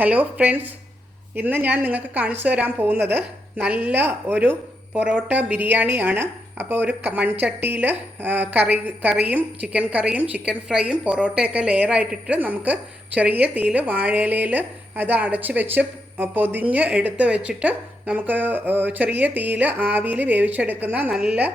Hello friends, ഇന്ന് ഞാൻ നിങ്ങൾക്ക് കാണിച്ചു തരാൻ പോകുന്നത് നല്ല ഒരു പൊറോട്ട ബിരിയാണിയാണ്. അപ്പോൾ ഒരു മൺചട്ടിയിൽ കറിയും ചിക്കൻ ഫ്രൈയും പൊറോട്ടയൊക്കെ ലെയറായിട്ടിട്ട് നമുക്ക് ചെറിയ തീയിൽ വാഴയിലയിൽ അത് അടച്ച് വെച്ച് പൊതിഞ്ഞ് എടുത്ത് വെച്ചിട്ട് നമുക്ക് ചെറിയ തീയിൽ ആവിയിൽ വേവിച്ചെടുക്കുന്ന നല്ല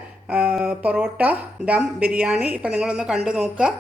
പൊറോട്ട ദം ബിരിയാണി ഇപ്പോൾ നിങ്ങളൊന്ന് കണ്ടു നോക്കുക.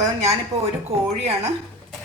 അപ്പോൾ ഞാനിപ്പോൾ ഒരു കോഴിയാണ്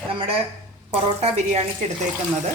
നമ്മുടെ പൊറോട്ട ബിരിയാണിക്ക് എടുത്തേക്കുന്നത്.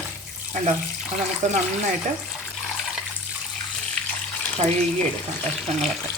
കണ്ടോ, അപ്പോൾ നമുക്ക് നന്നായിട്ട് കഴുകി എടുക്കാം കഷ്ണങ്ങളൊക്കെ.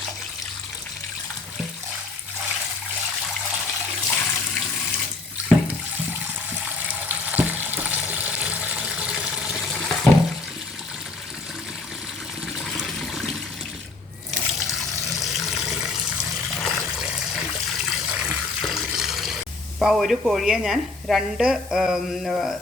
അപ്പോൾ ഒരു കോഴിയെ ഞാൻ രണ്ട്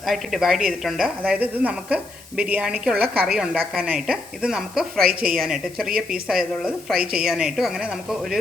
ആയിട്ട് ഡിവൈഡ് ചെയ്തിട്ടുണ്ട്. അതായത് ഇത് നമുക്ക് ബിരിയാണിക്കുള്ള കറി ഉണ്ടാക്കാനായിട്ട്, ഇത് നമുക്ക് ഫ്രൈ ചെയ്യാനായിട്ട്, ചെറിയ പീസായതുള്ളത് ഫ്രൈ ചെയ്യാനായിട്ടും. അങ്ങനെ നമുക്ക് ഒരു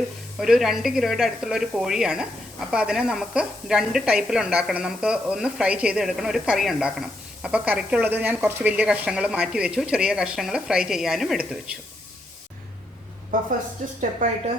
2 കിലോയുടെ അടുത്തുള്ള ഒരു കോഴിയാണ്. അപ്പോൾ അതിനെ നമുക്ക് 2 ടൈപ്പിൽ ഉണ്ടാക്കണം. നമുക്ക് ഒന്ന് ഫ്രൈ ചെയ്തെടുക്കണം, ഒരു കറി ഉണ്ടാക്കണം. അപ്പോൾ കറിക്കുള്ളത് ഞാൻ കുറച്ച് വലിയ കഷ്ണങ്ങൾ മാറ്റി വെച്ചു, ചെറിയ കഷ്ണങ്ങൾ ഫ്രൈ ചെയ്യാനും എടുത്തു വെച്ചു. അപ്പോൾ ഫസ്റ്റ് സ്റ്റെപ്പായിട്ട്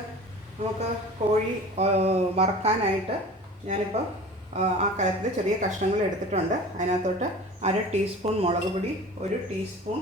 നമുക്ക് കോഴി വറക്കാനായിട്ട് ഞാനിപ്പോൾ ആ കലത്തിൽ ചെറിയ കഷ്ണങ്ങൾ എടുത്തിട്ടുണ്ട്. അതിനകത്തോട്ട് 1/2 ടീസ്പൂൺ മുളക് പൊടി, 1 ടീസ്പൂൺ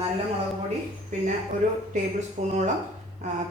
നല്ല മുളക് പൊടി, പിന്നെ 1 ടേബിൾ സ്പൂണോളം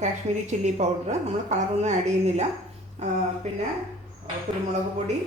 കാശ്മീരി ചില്ലി പൗഡർ, നമ്മൾ കളറൊന്നും ആഡ് ചെയ്യുന്നില്ല, പിന്നെ കുരുമുളക് പൊടി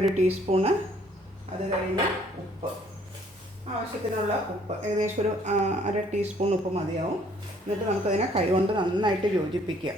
1 ടീസ്പൂണ്, അത് കഴിഞ്ഞ് ഉപ്പ്, ആവശ്യത്തിനുള്ള ഉപ്പ്, ഏകദേശം ഒരു 1/2 ടീസ്പൂൺ ഉപ്പ് മതിയാവും. എന്നിട്ട് നമുക്കതിനെ കൈകൊണ്ട് നന്നായിട്ട് യോജിപ്പിക്കുക.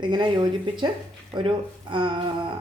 ഇതിങ്ങനെ യോജിപ്പിച്ച് ഒരു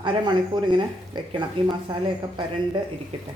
അരമണിക്കൂർ ഇങ്ങനെ വെക്കണം. ഈ മസാലയൊക്കെ പരണ്ട് ഇരിക്കട്ടെ.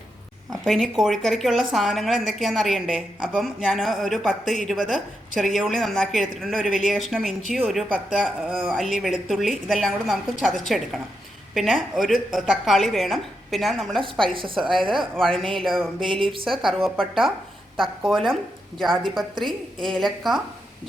അപ്പോൾ ഇനി കോഴിക്കറിക്കുള്ള സാധനങ്ങൾ എന്തൊക്കെയാണെന്ന് അറിയണ്ടേ? അപ്പം ഞാൻ ഒരു 10-20 ചെറിയ ഉള്ളി നന്നാക്കി എടുത്തിട്ടുണ്ട്, ഒരു വലിയ കഷ്ണം ഇഞ്ചി, ഒരു 10 അല്ലി വെളുത്തുള്ളി, ഇതെല്ലാം കൂടെ നമുക്ക് ചതച്ചെടുക്കണം. പിന്നെ ഒരു തക്കാളി വേണം. പിന്നെ നമ്മുടെ സ്പൈസസ്, അതായത് വഴനയില, ബേ ലീവ്സ്, കറുവപ്പട്ട, തക്കോലം, ജാതിപത്രി, ഏലക്ക,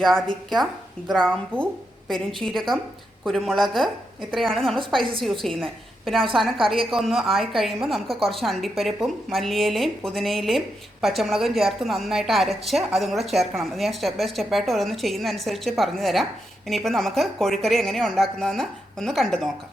ജാതിക്ക, ഗ്രാമ്പൂ, പെരുംജീരകം, കുരുമുളക്, ഇത്രയാണ് നമ്മൾ സ്പൈസസ് യൂസ് ചെയ്യുന്നത്. പിന്നെ അവസാനം കറിയൊക്കെ ഒന്ന് ആയി കഴിയുമ്പോൾ നമുക്ക് കുറച്ച് അണ്ടിപ്പരിപ്പും മല്ലിയിലയും പുതിനയിലയും പച്ചമുളകും ചേർത്ത് നന്നായിട്ട് അരച്ച് അതും കൂടെ ചേർക്കണം. അത് ഞാൻ സ്റ്റെപ്പ് ബൈ സ്റ്റെപ്പായിട്ട് ഓരോന്ന് ചെയ്യുന്ന അനുസരിച്ച് പറഞ്ഞു തരാം. ഇനിയിപ്പോൾ നമുക്ക് കോഴിക്കറി എങ്ങനെയാണ് ഉണ്ടാക്കുന്നതെന്ന് ഒന്ന് കണ്ടു നോക്കാം.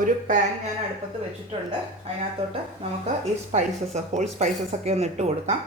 ഒരു പാൻ ഞാൻ അടുപ്പത്ത് വെച്ചിട്ടുണ്ട്. അതിനകത്തോട്ട് നമുക്ക് ഈ സ്പൈസസ്, ഹോൾ സ്പൈസസ് ഒക്കെ ഒന്ന് ഇട്ട് കൊടുക്കാം.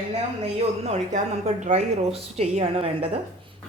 എണ്ണയും നെയ്യും ഒന്നും ഒഴിക്കാതെ നമുക്ക് ഡ്രൈ റോസ്റ്റ് ചെയ്യുകയാണ് വേണ്ടത്.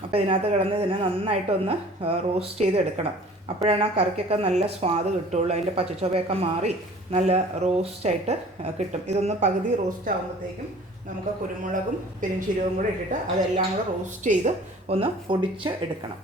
അപ്പോൾ ഇതിനകത്ത് കിടന്ന് ഇതിനെ നന്നായിട്ടൊന്ന് റോസ്റ്റ് ചെയ്തെടുക്കണം. അപ്പോഴാണ് ആ കറിക്കൊക്കെ നല്ല സ്വാദ് കിട്ടുള്ളൂ. അതിൻ്റെ പച്ചച്ചൊവയൊക്കെ മാറി നല്ല റോസ്റ്റായിട്ട് കിട്ടും. ഇതൊന്ന് പകുതി റോസ്റ്റ് ആകുമ്പോഴത്തേക്കും നമുക്ക് കുരുമുളകും പെരുംജീരകവും കൂടെ ഇട്ടിട്ട് അതെല്ലാം കൂടെ റോസ്റ്റ് ചെയ്ത് ഒന്ന് പൊടിച്ച് എടുക്കണം.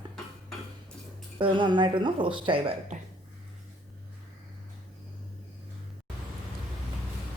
ഇത് നന്നായിട്ടൊന്ന് റോസ്റ്റായി വരട്ടെ.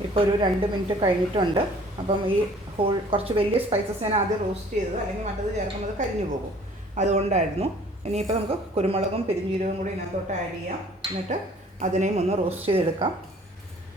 ഇപ്പോൾ ഒരു 2 മിനിറ്റ് കഴിഞ്ഞിട്ടുണ്ട്. അപ്പം ഈ കുറച്ച് വലിയ സ്പൈസസ് ഞാൻ ആദ്യം റോസ്റ്റ് ചെയ്തത്, അല്ലെങ്കിൽ മറ്റത് ചേർക്കുന്നത് കരിഞ്ഞു പോകും, അതുകൊണ്ടായിരുന്നു. ഇനിയിപ്പോൾ നമുക്ക് കുരുമുളകും പെരുംജീരകവും കൂടി ഇതിനകത്തോട്ട് ആഡ് ചെയ്യാം. എന്നിട്ട് അതിനെയും ഒന്ന് റോസ്റ്റ് ചെയ്തെടുക്കാം.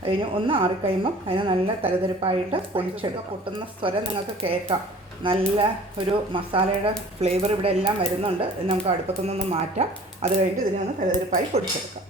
അതിന് ഒന്ന് ആറിക്കഴിയുമ്പം അതിനെ നല്ല തരതരിപ്പായിട്ട് പൊടിച്ചെടുക്കാം. പൊട്ടുന്ന സ്വരം നിങ്ങൾക്ക് കേൾക്കാം. നല്ല ഒരു മസാലയുടെ ഫ്ലേവർ ഇവിടെ എല്ലാം വരുന്നുണ്ട്. നമുക്ക് അടുപ്പത്തുനിന്നൊന്ന് മാറ്റാം. അത് കഴിഞ്ഞിട്ട് ഇതിനെ ഒന്ന് തരതരിപ്പായി പൊടിച്ചെടുക്കാം.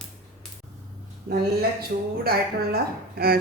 നല്ല ചൂടായിട്ടുള്ള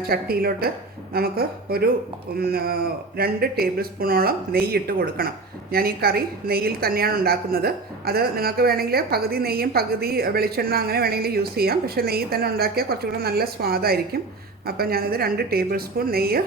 ചട്ടിയിലോട്ട് നമുക്ക് ഒരു 2 ടേബിൾ സ്പൂണോളം നെയ്യ് ഇട്ട് കൊടുക്കണം. ഞാൻ ഈ കറി നെയ്യിൽ തന്നെയാണ് ഉണ്ടാക്കുന്നത്. അത് നിങ്ങൾക്ക് വേണമെങ്കിൽ പകുതി നെയ്യും പകുതി വെളിച്ചെണ്ണ അങ്ങനെ വേണമെങ്കിൽ യൂസ് ചെയ്യാം. പക്ഷേ നെയ്യ് തന്നെ ഉണ്ടാക്കിയാൽ കുറച്ചുകൂടെ നല്ല സ്വാദായിരിക്കും. അപ്പം ഞാനിത് 2 ടേബിൾ സ്പൂൺ നെയ്യ്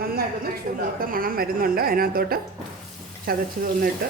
നന്നായിട്ടൊന്ന് ചൂടാത്ത മണം വരുന്നുണ്ട്. അതിനകത്തോട്ട് ചതച്ചത് ഒന്നിട്ട്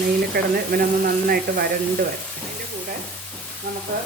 നെയ്യിൽ കിടന്ന് ഇവനൊന്ന് നന്നായിട്ട് വരണ്ട് വരും. അതിൻ്റെ കൂടെ നമുക്ക്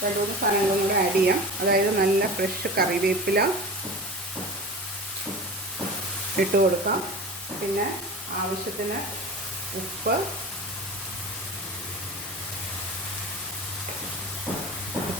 2-3 സാധനങ്ങളും കൂടെ ആഡ് ചെയ്യാം. അതായത് നല്ല ഫ്രഷ് കറിവേപ്പില ഇട്ട് കൊടുക്കാം. പിന്നെ ആവശ്യത്തിന് ഉപ്പും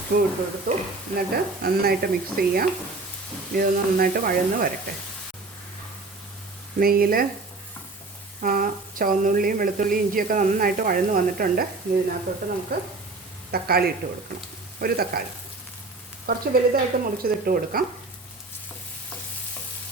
ഇട്ട് കൊടുത്തു. എന്നിട്ട് നന്നായിട്ട് മിക്സ് ചെയ്യാം. ഇതൊന്ന് നന്നായിട്ട് വഴന്ന് വരട്ടെ. നെയ്യിൽ ചുവന്നുള്ളിയും വെളുത്തുള്ളിയും ഇഞ്ചിയൊക്കെ നന്നായിട്ട് വഴന്ന് വന്നിട്ടുണ്ട്. ഇതിനകത്തോട്ട് നമുക്ക് തക്കാളി ഇട്ട് കൊടുക്കണം. ഒരു തക്കാളി കുറച്ച് വലുതായിട്ട് മുറിച്ചത് ഇട്ട് കൊടുക്കാം.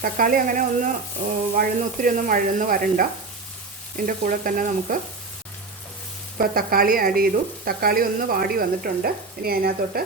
തക്കാളി അങ്ങനെ ഒന്ന് ഒത്തിരി ഒന്നും വഴന്ന് വരണ്ട. ഇതിൻ്റെ കൂടെ തന്നെ നമുക്ക് ഇപ്പോൾ തക്കാളി ആഡ് ചെയ്തു. തക്കാളി ഒന്ന് വാടി വന്നിട്ടുണ്ട്. ഇനി അതിനകത്തോട്ട്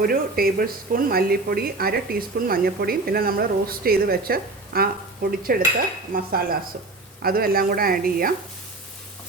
1 ടേബിൾ സ്പൂൺ മല്ലിപ്പൊടി, 1/2 ടീസ്പൂൺ മഞ്ഞൾപ്പൊടിയും പിന്നെ നമ്മൾ റോസ്റ്റ് ചെയ്ത് വെച്ച് ആ പൊടിച്ചെടുത്ത മസാലാസും അതും എല്ലാം കൂടെ ആഡ് ചെയ്യാം.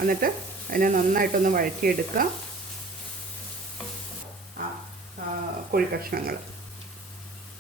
എന്നിട്ട് അതിനെ നന്നായിട്ടൊന്ന് വഴറ്റിയെടുക്കുക.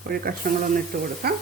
കോഴിക്കഷ്ണങ്ങളൊന്ന് ഇട്ട് കൊടുക്കാം.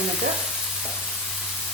എന്നിട്ട്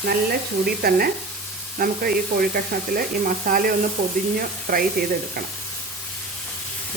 നല്ല ചൂടിൽ തന്നെ നമുക്ക് ഈ കോഴിക്കഷ്ണത്തിൽ ഈ മസാല ഒന്ന് പൊതിഞ്ഞ് ഫ്രൈ ചെയ്തെടുക്കണം.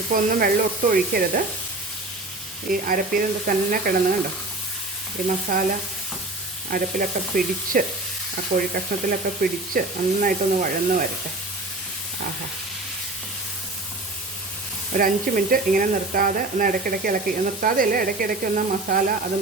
ഇപ്പോൾ ഒന്നും വെള്ളം ഒട്ടും ഒഴിക്കരുത്. ഈ അരപ്പിൽ തന്നെ കിടന്ന് കണ്ടോ ഈ മസാല അരപ്പിലൊക്കെ പിടിച്ച് ആ കോഴിക്കഷ്ണത്തിലൊക്കെ പിടിച്ച് നന്നായിട്ടൊന്ന് വഴന്ന് വരട്ടെ. ആഹാ, ഒരു 5 മിനിറ്റ് ഇങ്ങനെ നിർത്താതെ ഒന്ന് ഇടയ്ക്കിടയ്ക്ക് ഇളക്കി, നിർത്താതെ അല്ല ഇടയ്ക്കിടയ്ക്ക് ഒന്ന് മസാല അത്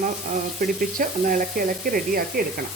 പിടിപ്പിച്ച് ഒന്ന് ഇളക്കി റെഡിയാക്കി എടുക്കണം.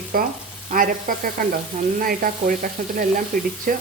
ഇപ്പോൾ അരപ്പൊക്കെ കണ്ടോ നന്നായിട്ട് ആ കോഴിക്കഷ്ണത്തിലെല്ലാം പിടിച്ച്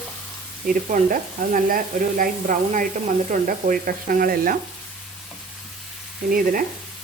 ഇരിപ്പുണ്ട്. അത് നല്ല ഒരു ലൈറ്റ് ബ്രൗൺ ആയിട്ടും വന്നിട്ടുണ്ട് കോഴിക്കഷ്ണങ്ങളെല്ലാം. ഇനി ഇതിനെ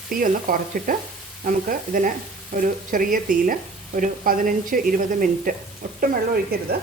തീ ഒന്ന് കുറച്ചിട്ട് നമുക്ക് ഇതിനെ ഒരു ചെറിയ തീയിൽ ഒരു 15-20 മിനിറ്റ്, ഒട്ടും വെള്ളം ഒഴിക്കരുത്,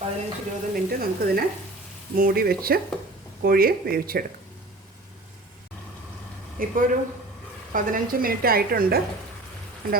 15-20 മിനിറ്റ് നമുക്കിതിനെ മൂടി വെച്ച് കോഴിയെ വേവിച്ചെടുക്കാം. ഇപ്പോൾ ഒരു 15 മിനിറ്റ് ആയിട്ടുണ്ട്.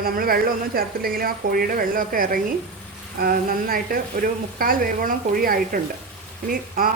നമ്മൾ വെള്ളമൊന്നും ചേർത്തില്ലെങ്കിലും ആ കോഴിയുടെ വെള്ളമൊക്കെ ഇറങ്ങി നന്നായിട്ട് ഒരു 1/4 വേവോളം കോഴി ആയിട്ടുണ്ട്. ഇനി ആ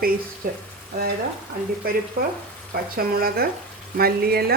പേസ്റ്റ്, അതായത് അണ്ടിപ്പരിപ്പ്, പച്ചമുളക്, മല്ലിയില,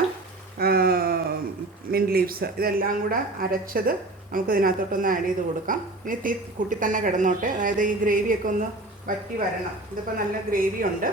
മിൻറ്റ് ലീവ്സ് ഇതെല്ലാം കൂടെ അരച്ചത് നമുക്ക് ഇതിനകത്തോട്ടൊന്ന് ആഡ് ചെയ്ത് കൊടുക്കാം. ഇനി തീ കൂട്ടി തന്നെ കിടന്നോട്ടെ. അതായത് ഈ ഗ്രേവിയൊക്കെ ഒന്ന് വറ്റി വരണം. ഇതിപ്പോൾ നല്ല ഗ്രേവി ഉണ്ട്.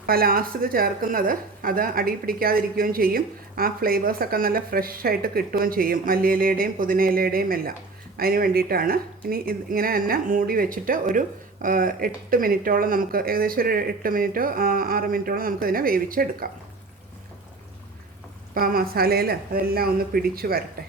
അപ്പോൾ ലാസ്റ്റ് ഇത് ചേർക്കുന്നത് അത് അടി പിടിക്കാതിരിക്കുകയും ചെയ്യും. ആ ഫ്ലേവേഴ്സൊക്കെ നല്ല ഫ്രഷായിട്ട് കിട്ടുകയും ചെയ്യും, മല്ലിയിലയുടെയും പുതിനയിലയുടെയും എല്ലാം. അതിന് വേണ്ടിയിട്ടാണ്. ഇനി ഇങ്ങനെ തന്നെ മൂടി വെച്ചിട്ട് ഒരു 8 മിനിറ്റോളം നമുക്ക്, ഏകദേശം ഒരു 8 മിനിറ്റോ 6 മിനിറ്റോളം നമുക്കിതിനെ വേവിച്ചെടുക്കാം. അപ്പോൾ ആ മസാലയിൽ അതെല്ലാം ഒന്ന് പിടിച്ചു വരട്ടെ.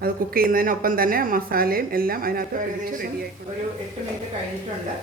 അത് കുക്ക് ചെയ്യുന്നതിനൊപ്പം തന്നെ മസാലയും എല്ലാം അതിനകത്ത് പിടിച്ച് റെഡിയായി. ഒരു 8 മിനിറ്റ് കഴിഞ്ഞിട്ടുണ്ട്.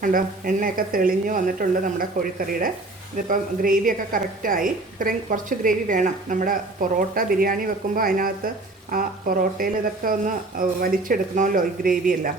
കണ്ടോ എണ്ണയൊക്കെ തെളിഞ്ഞ് വന്നിട്ടുണ്ട് നമ്മുടെ കോഴിക്കറിയുടെ. ഇതിപ്പം ഗ്രേവിയൊക്കെ കറക്റ്റായി. ഇത്രയും കുറച്ച് ഗ്രേവി വേണം. നമ്മുടെ പൊറോട്ട ബിരിയാണി വെക്കുമ്പോൾ അതിനകത്ത് ആ പൊറോട്ടയിൽ ഇതൊക്കെ ഒന്ന് വലിച്ചെടുക്കണമല്ലോ ഈ ഗ്രേവിയെല്ലാം.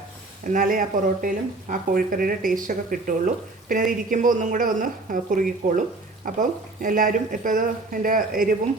എന്നാലേ ആ പൊറോട്ടയിലും ആ കോഴിക്കറിയുടെ ടേസ്റ്റൊക്കെ കിട്ടുകയുള്ളൂ. പിന്നെ അത് ഇരിക്കുമ്പോൾ ഒന്നും കൂടെ ഒന്ന് കുറുകിക്കോളും. അപ്പം എല്ലാവരും ഇപ്പോൾ ഇത് അതിൻ്റെ എരിവും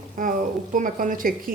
ഉപ്പും ഒക്കെ ഒന്ന് ചെക്ക്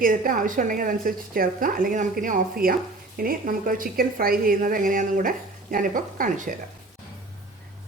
ചെയ്തിട്ട് ആവശ്യമുണ്ടെങ്കിൽ അതനുസരിച്ച് ചേർക്കുക. അല്ലെങ്കിൽ നമുക്കിനി ഓഫ് ചെയ്യാം. ഇനി നമുക്ക് ചിക്കൻ ഫ്രൈ ചെയ്യുന്നത് എങ്ങനെയാണെന്നും കൂടെ ഞാനിപ്പോൾ കാണിച്ചു തരാം.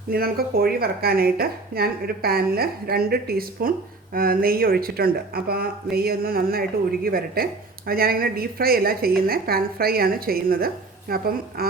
ഇനി നമുക്ക് കോഴി വറുക്കാനായിട്ട് ഞാൻ ഒരു പാനിൽ 2 ടീസ്പൂൺ നെയ്യ് ഒഴിച്ചിട്ടുണ്ട്. അപ്പോൾ ആ നെയ്യ് ഒന്ന് നന്നായിട്ട് ഉരുകി വരട്ടെ. അത് ഞാനിങ്ങനെ ഡീപ്പ് ഫ്രൈ അല്ല ചെയ്യുന്നത്, പാൻ ഫ്രൈ ആണ് ചെയ്യുന്നത്. അപ്പം ആ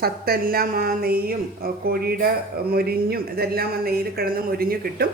സത്തെല്ലാം ആ നെയ്യും കോഴിയുടെ മൊരിഞ്ഞും ഇതെല്ലാം ആ നെയ്യിൽ കിടന്ന് മൊരിഞ്ഞ് കിട്ടും.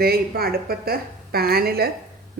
ദേ ഇപ്പോൾ അടുപ്പത്ത് പാനിൽ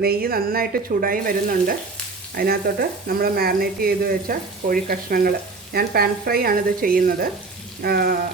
നെയ്യ് നന്നായിട്ട് ചൂടായി വരുന്നുണ്ട്. അതിനകത്തോട്ട് നമ്മൾ മാരിനേറ്റ് ചെയ്ത് വെച്ച കോഴി കഷ്ണങ്ങൾ, ഞാൻ പാൻ ഫ്രൈ ആണിത് ചെയ്യുന്നത്,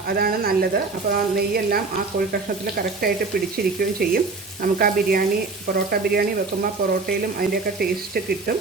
അതാണ് നല്ലത്. അപ്പോൾ ആ നെയ്യെല്ലാം ആ കോഴി കഷ്ണത്തിൽ കറക്റ്റായിട്ട് പിടിച്ചിരിക്കുകയും ചെയ്യും. നമുക്ക് ആ ബിരിയാണി, പൊറോട്ട ബിരിയാണി വെക്കുമ്പോൾ പൊറോട്ടയിലും അതിൻ്റെയൊക്കെ ടേസ്റ്റ് കിട്ടും.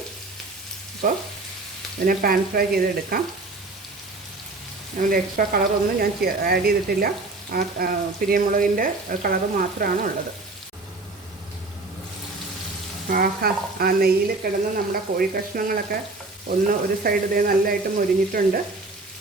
അപ്പോൾ ഇതിനെ പാൻ ഫ്രൈ ചെയ്തെടുക്കാം. അതിൻ്റെ എക്സ്ട്രാ കളറൊന്നും ഞാൻ ആഡ് ചെയ്തിട്ടില്ല. ആ പിരിയമുളകിൻ്റെ കളറ് മാത്രമാണ് ഉള്ളത്. ആഹാ, ആ നെയ്യിൽ കിടന്ന് നമ്മുടെ കോഴി കഷ്ണങ്ങളൊക്കെ ഒരു സൈഡ് ഇതേ നല്ലതായിട്ട് മൊരിഞ്ഞിട്ടുണ്ട്.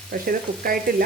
പക്ഷേ ഇത് കുക്കായിട്ടില്ല.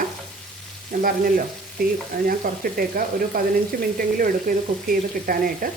ഞാൻ പറഞ്ഞല്ലോ തീ ഞാൻ കുറച്ചിട്ടേക്ക് ഒരു 15 മിനിറ്റെങ്കിലും എടുക്കും ഇത് കുക്ക് ചെയ്ത് കിട്ടാനായിട്ട്.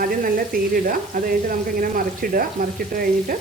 ആദ്യം നല്ല തീയിലിടുക, അത് കഴിഞ്ഞിട്ട് നമുക്കിങ്ങനെ മറിച്ചിട്ട് കഴിഞ്ഞിട്ട്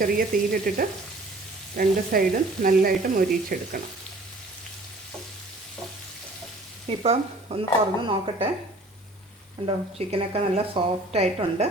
ചെറിയ തീയിലിട്ടിട്ട് 2 സൈഡും നല്ലതായിട്ട് മൊരിച്ചെടുക്കണം. ഇപ്പം ഒന്ന് തുറന്ന് നോക്കട്ടെ. കണ്ടോ ചിക്കനൊക്കെ നല്ല സോഫ്റ്റായിട്ടുണ്ട്,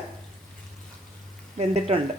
വെന്തിട്ടുണ്ട്.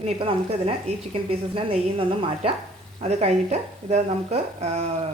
ഇനിയിപ്പോൾ നമുക്കിതിനെ ഈ ചിക്കൻ പീസസിനെ നെയ്യിൽ നിന്നൊന്ന് മാറ്റാം. അത് കഴിഞ്ഞിട്ട് ഇത് നമുക്ക്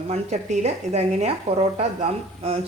മൺചട്ടിയിൽ ഇതെങ്ങനെയാണ് പൊറോട്ട ദം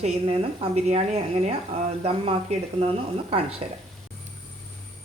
ചെയ്യുന്നതെന്നും ആ ബിരിയാണി എങ്ങനെയാണ് ദം ആക്കി എടുക്കുന്നതെന്നും ഒന്ന് കാണിച്ചു തരാം.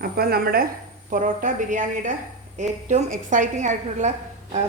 അപ്പോൾ നമ്മുടെ പൊറോട്ട ബിരിയാണിയുടെ ഏറ്റവും എക്സൈറ്റിംഗ് ആയിട്ടുള്ള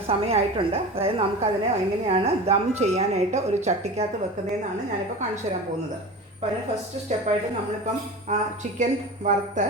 സമയമായിട്ടുണ്ട്. അതായത് നമുക്കതിനെ എങ്ങനെയാണ് ദം ചെയ്യാനായിട്ട് ഒരു ചട്ടിക്കകത്ത് വെക്കുന്നതെന്നാണ് ഞാനിപ്പോൾ കാണിച്ചു തരാൻ പോകുന്നത്. അപ്പോൾ അതിന് ഫസ്റ്റ് സ്റ്റെപ്പായിട്ട് നമ്മളിപ്പം ആ ചിക്കൻ വറുത്ത്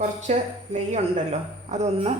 കുറച്ച് നെയ്യുണ്ടല്ലോ അതൊന്ന്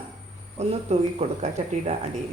ഒന്ന് തൂക്കി കൊടുക്കുക ചട്ടിയുടെ അടിയിൽ.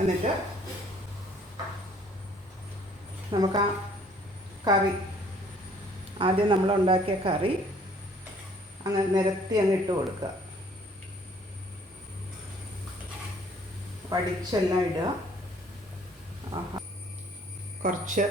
എന്നിട്ട് നമുക്ക് ആ കറി, ആദ്യം നമ്മൾ ഉണ്ടാക്കിയ കറി അങ്ങനെ നിരത്തി അങ്ങ് ഇട്ട് കൊടുക്കുക. പഠിച്ചെല്ലാം ഇടുക. കുറച്ച്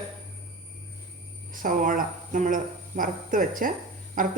സവാള നമ്മൾ വറുത്ത്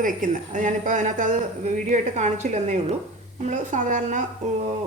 വെക്കുന്ന, അത് ഞാനിപ്പോൾ അതിനകത്ത് അത് വീഡിയോ ആയിട്ട് കാണിച്ചില്ലെന്നേ ഉള്ളൂ. നമ്മൾ സാധാരണ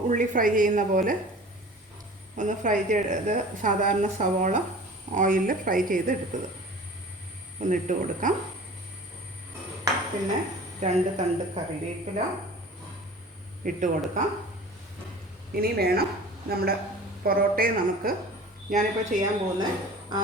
ഉള്ളി ഫ്രൈ ചെയ്യുന്ന പോലെ ഒന്ന് ഫ്രൈ ചെയ്ത്, സാധാരണ സവാള ഓയിലിൽ ഫ്രൈ ചെയ്ത് എടുത്തത് ഒന്നിട്ട് കൊടുക്കാം. പിന്നെ 2 തണ്ട് കറിവേപ്പില ഇട്ട് കൊടുക്കാം. ഇനി വേണം നമ്മുടെ പൊറോട്ടയെ ഞാനിപ്പോൾ ചെയ്യാൻ പോകുന്ന ആ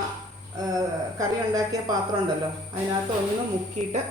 കറി ഉണ്ടാക്കിയ പാത്രം ഉണ്ടല്ലോ, അതിനകത്ത് ഒന്ന് മുക്കിയിട്ട്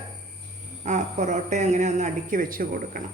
ആ പൊറോട്ടയെ അങ്ങനെ ഒന്ന് അടുക്കി വെച്ച് കൊടുക്കണം.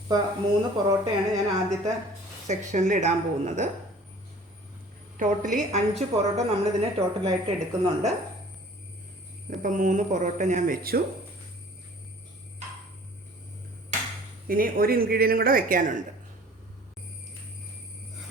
ഇപ്പോൾ 3 പൊറോട്ടയാണ് ഞാൻ ആദ്യത്തെ സെക്ഷനിൽ ഇടാൻ പോകുന്നത്. ടോട്ടലി 5 പൊറോട്ട നമ്മളിതിനെ ടോട്ടലായിട്ട് എടുക്കുന്നുണ്ട്. ഇപ്പോൾ 3 പൊറോട്ട ഞാൻ വെച്ചു. ഇനി ഒരു ഇൻഗ്രീഡിയൻറ്റും കൂടെ വെക്കാനുണ്ട്.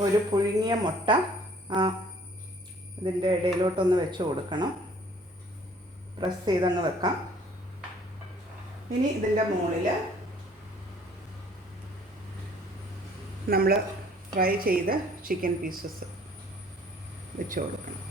ഒരു പുഴുങ്ങിയ മുട്ട ഇതിൻ്റെ ഇടയിലോട്ടൊന്ന് വെച്ച് കൊടുക്കണം. പ്രസ് ചെയ്തങ്ങ് വെക്കാം. ഇനി ഇതിൻ്റെ മുകളിൽ നമ്മൾ ഫ്രൈ ചെയ്ത ചിക്കൻ പീസസ് വെച്ച് കൊടുക്കണം.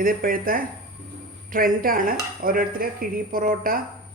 ഇതിപ്പോഴത്തെ ട്രെൻഡാണ്. ഓരോരുത്തർ കിഴി പൊറോട്ട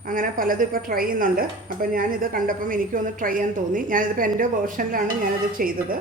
അങ്ങനെ പലതും ഇപ്പോൾ ട്രൈ ചെയ്യുന്നുണ്ട്. അപ്പോൾ ഞാനിത് കണ്ടപ്പം എനിക്കൊന്ന് ട്രൈ ചെയ്യാൻ തോന്നി. ഞാനിതിപ്പോൾ എൻ്റെ വേർഷനിലാണ് ഞാനിത് ചെയ്തത്.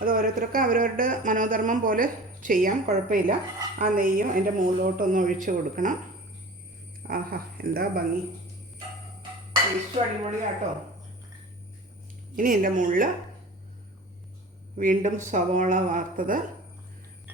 അത് ഓരോരുത്തർക്ക് അവരവരുടെ മനോധർമ്മം പോലെ ചെയ്യാം, കുഴപ്പമില്ല. ആ നെയ്യും അതിൻ്റെ മുകളിലോട്ടൊന്ന് ഒഴിച്ച് കൊടുക്കണം. ആഹാ, എന്താ ഭംഗി! ടേസ്റ്റും അടിപൊളിയാട്ടോ. ഇനി ഇതിൻ്റെ മുകളിൽ വീണ്ടും സവാള വറുത്തത്,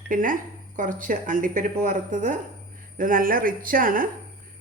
പിന്നെ കുറച്ച് അണ്ടിപ്പരിപ്പ് വറുത്തത്. ഇത് നല്ല റിച്ചാണ്.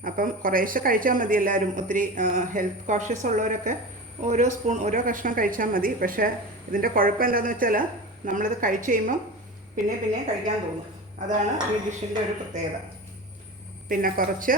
അപ്പം കുറേശ്ശെ കഴിച്ചാൽ മതി എല്ലാവരും. ഒത്തിരി ഹെൽത്ത് കോഷ്യസ് ഉള്ളവരൊക്കെ ഓരോ സ്പൂൺ ഓരോ കഷ്ണം കഴിച്ചാൽ മതി. പക്ഷേ ഇതിൻ്റെ കുഴപ്പം എന്താണെന്ന് വെച്ചാൽ നമ്മളിത് കഴിച്ച് കഴിയുമ്പം പിന്നെ കഴിക്കാൻ തോന്നും. അതാണ് ഈ ഡിഷിൻ്റെ ഒരു പ്രത്യേകത. പിന്നെ കുറച്ച്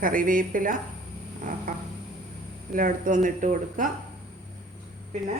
കറിവേപ്പില എല്ലായിടത്തും ഒന്ന് ഇട്ട് കൊടുക്കുക. പിന്നെ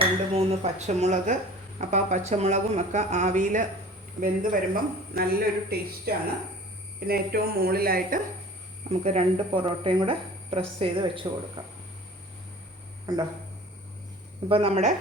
2-3 പച്ചമുളക്. അപ്പോൾ ആ പച്ചമുളകും ഒക്കെ ആവിയിൽ വെന്ത് വരുമ്പം നല്ലൊരു ടേസ്റ്റാണ്. പിന്നെ ഏറ്റവും മുകളിലായിട്ട് നമുക്ക് 2 പൊറോട്ടയും കൂടെ പ്രസ് ചെയ്ത് വെച്ച് കൊടുക്കാം. കണ്ടോ? ഇപ്പോൾ നമ്മുടെ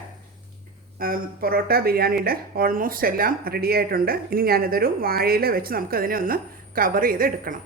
പൊറോട്ട ബിരിയാണിയുടെ ഓൾമോസ്റ്റ് എല്ലാം റെഡി ആയിട്ടുണ്ട്. ഇനി ഞാനിതൊരു വാഴയില വെച്ച് നമുക്കതിനെ ഒന്ന് കവർ ചെയ്ത് എടുക്കണം.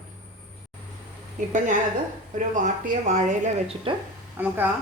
ഇപ്പം ഞാനത് ഒരു വാട്ടിയ വാഴയില വെച്ചിട്ട് നമുക്ക് ആ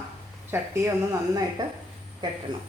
ചട്ടിയെ ഒന്ന് നന്നായിട്ട് കെട്ടണം.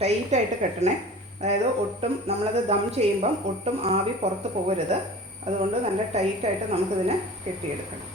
ടൈറ്റായിട്ട് കെട്ടണേ. അതായത് ഒട്ടും നമ്മളത് ദം ചെയ്യുമ്പം ഒട്ടും ആവി പുറത്ത് പോകരുത്. അതുകൊണ്ട് നല്ല ടൈറ്റായിട്ട് നമുക്കിതിനെ കെട്ടിയെടുക്കണം.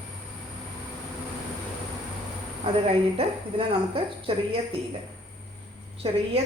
അത് കഴിഞ്ഞിട്ട് ഇതിനെ നമുക്ക് ചെറിയ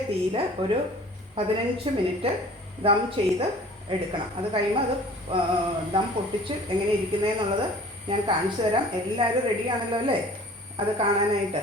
തീയിൽ ഒരു 15 മിനിറ്റ് ദം ചെയ്ത് എടുക്കണം. അത് കഴിയുമ്പോൾ അത് ദം പൊട്ടിച്ച് എങ്ങനെ ഇരിക്കുന്നതെന്നുള്ളത് ഞാൻ കാണിച്ചു തരാം. എല്ലാവരും റെഡിയാണല്ലോ അല്ലേ അത് കാണാനായിട്ട്?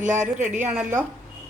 എല്ലാവരും റെഡിയാണല്ലോ?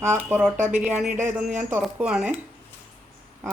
ആ പൊറോട്ട ബിരിയാണിയുടെ ഇതൊന്ന് ഞാൻ തുറക്കുവാണേ.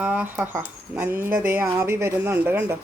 ആഹാ, നല്ലതേ ആവി വരുന്നുണ്ട്. കണ്ടോ?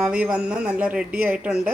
ആവി വന്ന് നല്ല റെഡി ആയിട്ടുണ്ട്.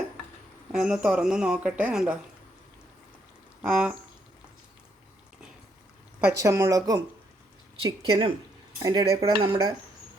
ഒന്ന് തുറന്ന് നോക്കട്ടെ. കണ്ടോ? ആ പച്ചമുളകും ചിക്കനും അതിൻ്റെ ഇടയിൽ കൂടെ നമ്മുടെ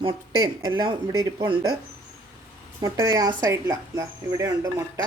മുട്ടയും എല്ലാം ഇവിടെ ഇരിപ്പുണ്ട്. മുട്ട ആ സൈഡിലാണ്, ഇവിടെ ഉണ്ട് മുട്ട.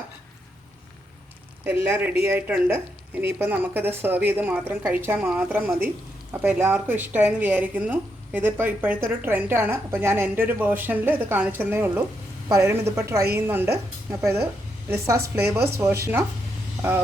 എല്ലാം റെഡി ആയിട്ടുണ്ട്. ഇനിയിപ്പോൾ നമുക്കത് സെർവ് ചെയ്ത് മാത്രം കഴിച്ചാൽ മാത്രം മതി. അപ്പോൾ എല്ലാവർക്കും ഇഷ്ടമായെന്ന് വിചാരിക്കുന്നു. ഇതിപ്പോൾ ഇപ്പോഴത്തെ ഒരു ട്രെൻഡാണ്. അപ്പോൾ ഞാൻ എൻ്റെ ഒരു വേർഷനിൽ ഇത് കാണിച്ചെന്നേ ഉള്ളൂ. പലരും ഇതിപ്പോൾ ട്രൈ ചെയ്യുന്നുണ്ട്. അപ്പോൾ ഇത് Liza's flavours version of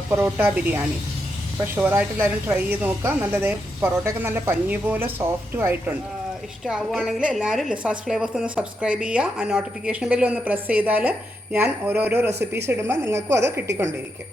parotta biryani. അപ്പോൾ ഷുവറായിട്ട് എല്ലാവരും ട്രൈ ചെയ്ത് നോക്കുക. നല്ലതേ പൊറോട്ടയൊക്കെ നല്ല പഞ്ഞി പോലെ സോഫ്റ്റും ആയിട്ടുണ്ട്. ഇഷ്ടമാവുകയാണെങ്കിൽ എല്ലാവരും ലിസാസ് ഫ്ലേവേഴ്സ് ഒന്ന് സബ്സ്ക്രൈബ് ചെയ്യുക. ആ നോട്ടിഫിക്കേഷൻ ബെല്ല് ഒന്ന് പ്രസ് ചെയ്താൽ ഞാൻ ഓരോരോ റെസിപ്പീസ് ഇടുമ്പോൾ നിങ്ങൾക്കും അത് കിട്ടിക്കൊണ്ടിരിക്കും.